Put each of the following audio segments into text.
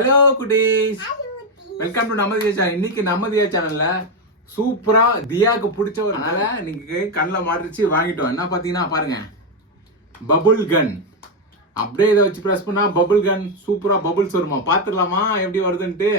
Hello குட்டீஸ், welcome to நம்ம தியா channel. இன்னைக்கு நம்ம தியா சேனல்ல சூப்பரா தியாக்கு பிடிச்ச ஒரு நீங்க கண்ணில் மாட்டிச்சு வாங்கிட்டோம். என்ன பாத்தீங்கன்னா பாருங்க, பபுள் கன். அப்படியே இதை வச்சு பிரஸ் பண்ணா பபுள் கன் சூப்பரா பபுள்ஸ் வருமா? பாத்துடலாமா எப்படி வருதுன்ட்டு?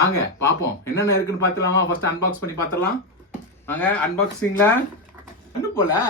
வாங்க பாப்போம். என்னென்ன இருக்குன்னு பாத்துலாமா? ஃபர்ஸ்ட் அன்பாக்ஸ் பண்ணி பாத்துடலாம் வாங்க. அன்பாக்சிங்ல கண்ணு போல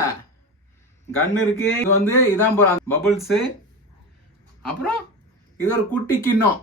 கன் இருக்கு. இது இதான் போல பபுள்ஸ். அப்புறம் இது ஒரு குட்டி கிண்ணம்.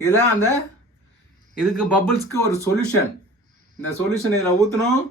இதுதான் அந்த இதுக்கு பபுள்ஸ்க்கு ஒரு சொல்யூஷன். இந்த சொல்யூஷன் இதில் ஊற்றணும்,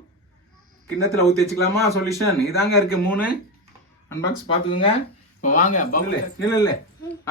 கிண்ணத்தில் ஊற்றி வச்சுக்கலாமா? சொல்யூஷன் இதாங்க இருக்கு. 3 அன்பாக்ஸ் பார்த்துக்கோங்க. இப்போ வாங்க பபுள் இல்லை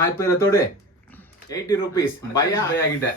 இப்போ இதை தொடு. 80 rupees பையா கிட்ட.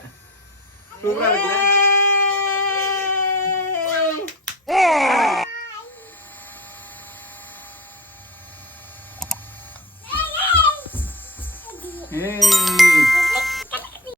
சூப்பராக இருக்கு.